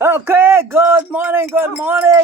Okay, good morning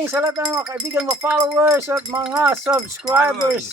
sa lahat ng mga kaibigan, mga followers at mga subscribers.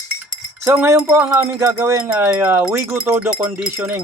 So ngayon po ang aming gagawin ay Wigo Todo Conditioning.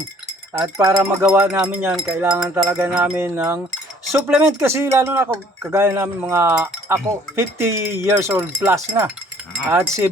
At para magawa namin yan, kailangan talaga namin ng supplement kasi lalo na ako, kagaya namin ako 50 years old plus na. At si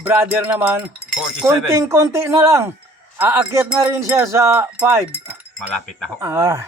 brother naman, 47. konting-konti na lang. Aakyat na rin siya sa 5. Malapit na ho.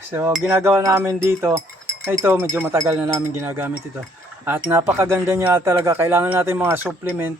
So ginagawa namin dito, ito medyo matagal na namin ginagamit ito. At napakaganda niya talaga. Kailangan natin mga supplement,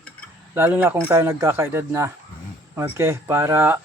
lalo na kung tayo nagkakaedad na. Okay, para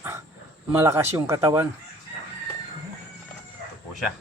malakas yung katawan. Ito po siya.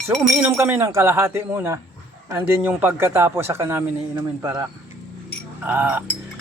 So umiinom kami ng kalahati muna. And then yung pagkatapos saka namin iinumin para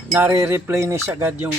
nare-replenish agad yung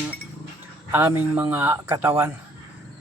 aming mga katawan.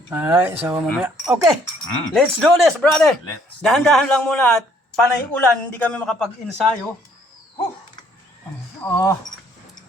Alright, so mamaya. Okay, let's do this, brother. Dahan-dahan lang muna at panay ulan, hindi kami makapag-ensayo.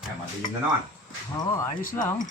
Kaya madilim na naman. Ayos lang.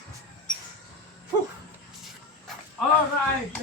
Alright,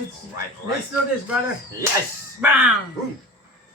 let's do this, brother. Yes! Bam!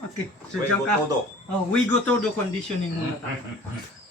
Okay, so dyan Wigo ka. Todo. Wigo Todo Conditioning muna tayo.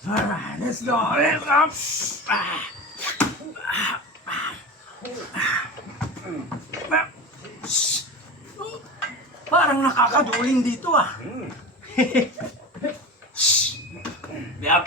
Alright, let's go. Let's go. Parang nakakaduling dito Yep.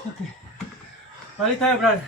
Okay. Balik tayo, brother.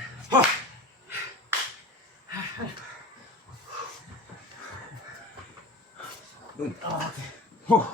Okay.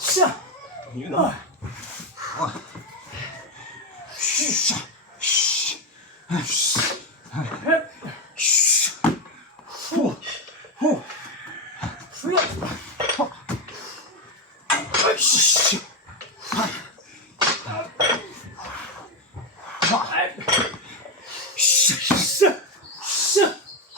Siya. Yun o.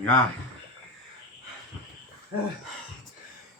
Nga.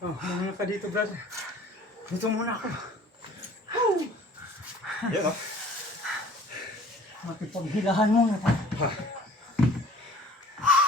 Muna ka dito, brother. Dito muna ako. Yun o. Makipaghilahan muna tayo.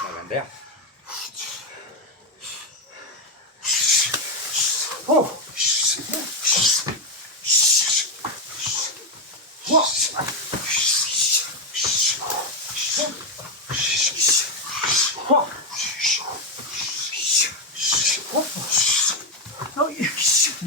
Maganda yan.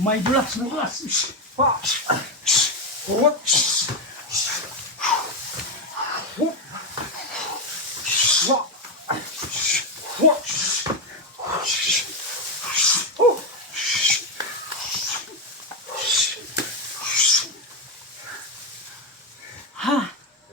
May dulas.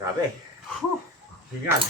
Grabe. Hingal.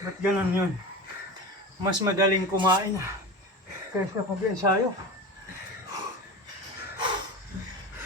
Ba't ganun yun? Mas madaling kumain kaysa pag-ensayo.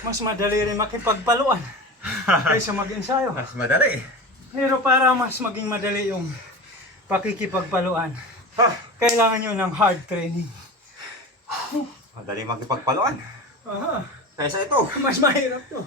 mas madali rin makipagpaluan kaysa mag-ensayo. Mas madali. Pero para mas maging madali yung pakikipagpaluan, kailangan nyo ng hard training. Madali magpagpaluan. Aha, Kaysa ito. mas mahirap to.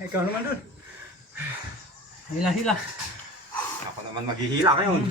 Ikaw naman dun. Hila-hila. Ako naman maghihila ngayon.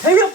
Hey up!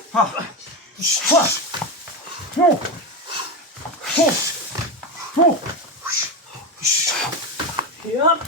Yup!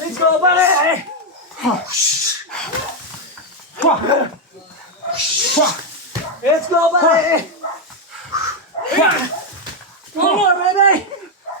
Let's go, buddy! Let's go, buddy! One more, baby!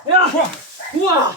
Yeah! Wow!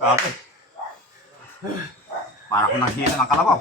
Okay. Para ko nang hila ng kalabaw.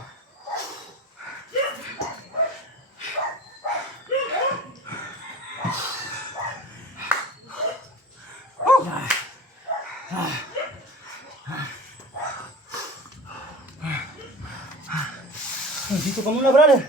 Dito ka muna, brother.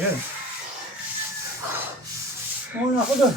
Ayan. Muna ako doon.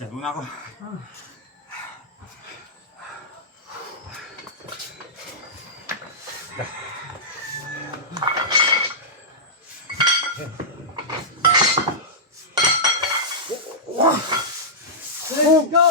Diyan muna ako. Let's go!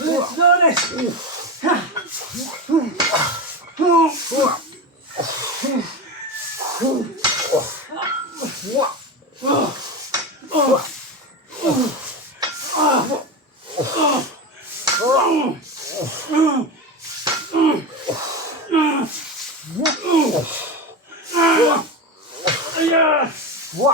Let's do this!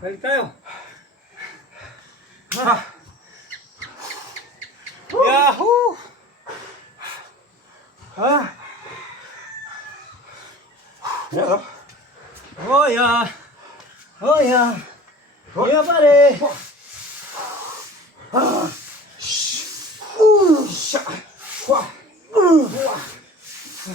Balik tayo. Yahoo! Ayan, Oh yeah! Oh yeah! Yeah, buddy!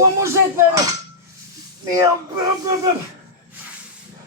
One more set, baby!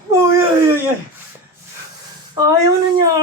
Oh, yeah. Ayaw na niya!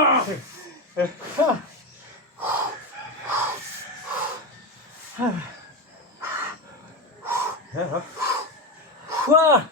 Wah!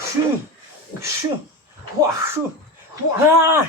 Shoo! Shoo! Wah! Shoo! Ah!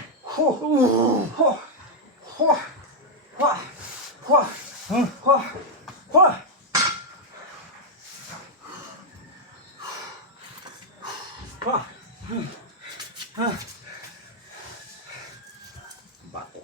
bato.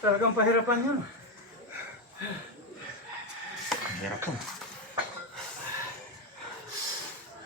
Talagang pahirapan yun. Hirap to.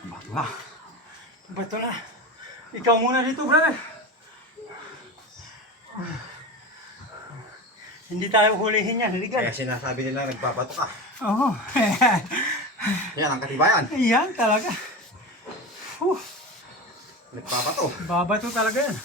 Bato na. Bato na. Ikaw muna dito, brother. Hindi tayo hulihin yan, ligan. Kaya sinasabi nila nagbabato ka. Oo. Yan ang katibayan. Yan talaga. Nagbabato. Babato talaga yan.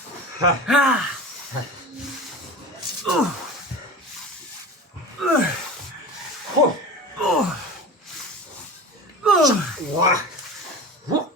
Wah!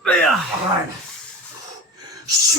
Ayan. Si.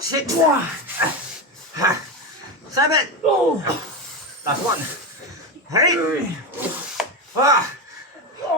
Six. 7. Last one. Hey.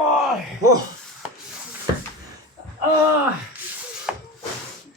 Oh, Ah!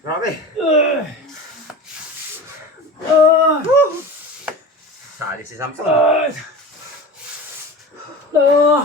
grabe. Ah! Sali si Samson. Ah! Ah!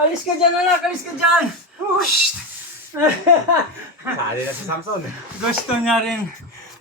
Alis ka dyan, anak! Alis ka dyan! Whoosh! Sali na si Samson. Gusto niya rin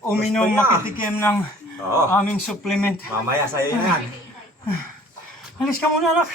uminom, Gusto niya. makitikim ng Oo. aming supplement. Mamaya sa'yo yan. Alis ka muna, anak.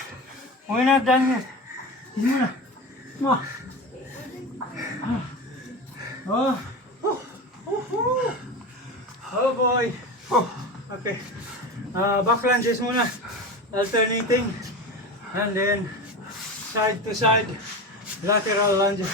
Uwi na, done yan. Hindi muna. Ma. Oh. Oh boy. Okay. Back lunges muna. Alternating. And then, side to side. Lateral lunges.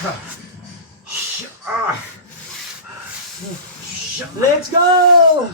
Let's go!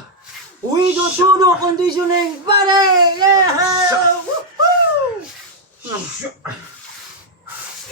We go to the conditioning body! Yeah! Woohoo!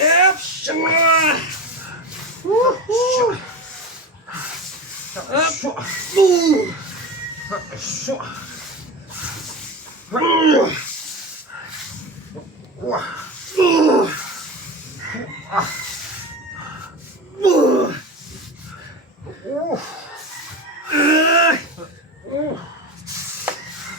Yep! Woohoo! Up! Boom!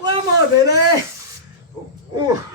One more, baby!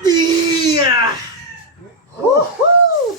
Yeah! Woohoo!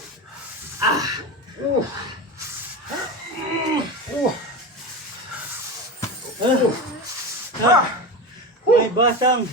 May batang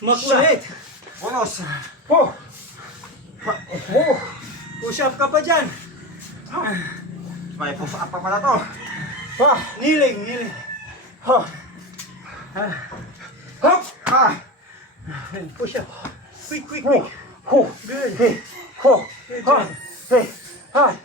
makulit. Bonus. Push up ka pa dyan. May push up pa pala to. Kneeling, kneeling. Push up. Quick, quick, quick. Good. Good job.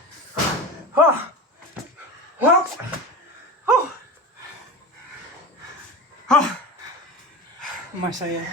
Masaya.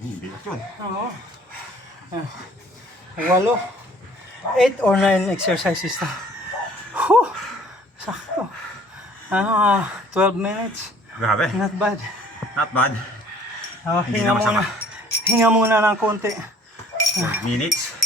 Bigat yun. Oo. 8 or 9 exercises na. Whew! Sakto. 12 minutes. Grabe. Not bad. Not bad. Hindi Hinga na masama. muna. Hinga muna ng konti. 12 minutes.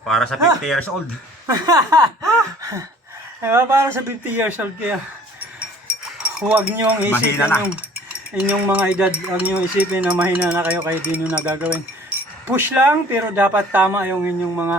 Para sa 50 years old. Para sa 50 years old kaya huwag niyong isipin Mahina na. yung inyong mga edad. Huwag niyong isipin na mahina na kayo kahit di nyo na gagawin. Push lang pero dapat tama yung inyong mga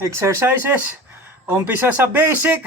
exercises. Umpisa sa basic.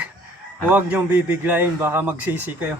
Huwag niyong bibiglayin baka magsisi kayo.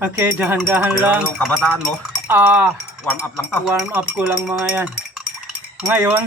Okay, dahan-dahan Pero lang. yung kabataan mo, warm up lang to. Warm up ko lang mga yan. Ngayon,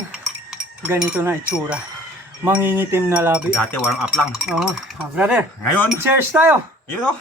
ganito na itsura. Mangingitim na labi. Dati warm up lang. Brother, Ngayon, cheers tayo. yun o.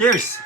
Cheers.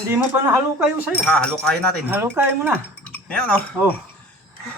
Hindi mo pa nahalukay yung sa'yo. Halukayin natin. Halukay mo na. Ngayon o.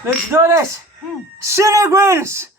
Let's do this. Cinegrins!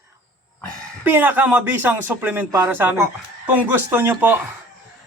Pinakamabisang supplement para sa amin. Opo. Kung gusto nyo po.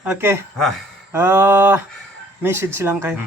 Okay. Message lang kayo.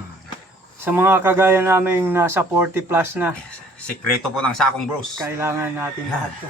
Sa mga kagaya naming nasa 40 plus na, Sikreto po ng Sakong Bros. kailangan natin lahat to.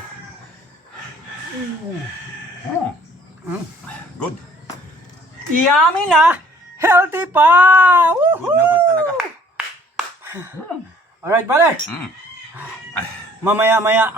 Good. Yummy na! Healthy pa! Woohoo! Good na good talaga. Alright, pare. Mamaya-maya.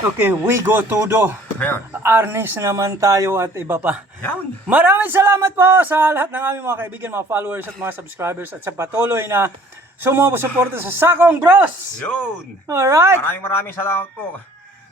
Okay, we go to the Ayun. Arnis naman tayo at iba pa. Yan. Maraming salamat po sa lahat ng aming mga kaibigan, mga followers at mga subscribers at sa patuloy na sumusuporta sa Sakong Bros! Yun. Alright! Maraming salamat po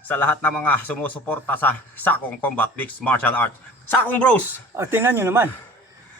sa lahat ng mga sumusuporta sa Sakong Combat Mixed Martial Arts. Sakong Bros! At tingnan nyo naman,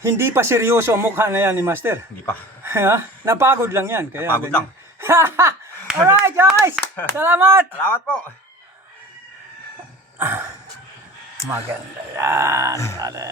hindi pa seryoso ang mukha na yan ni Master. Hindi pa. Napagod lang yan. Kaya Napagod lang. Alright guys! Salamat! Salamat po. Maganda yan.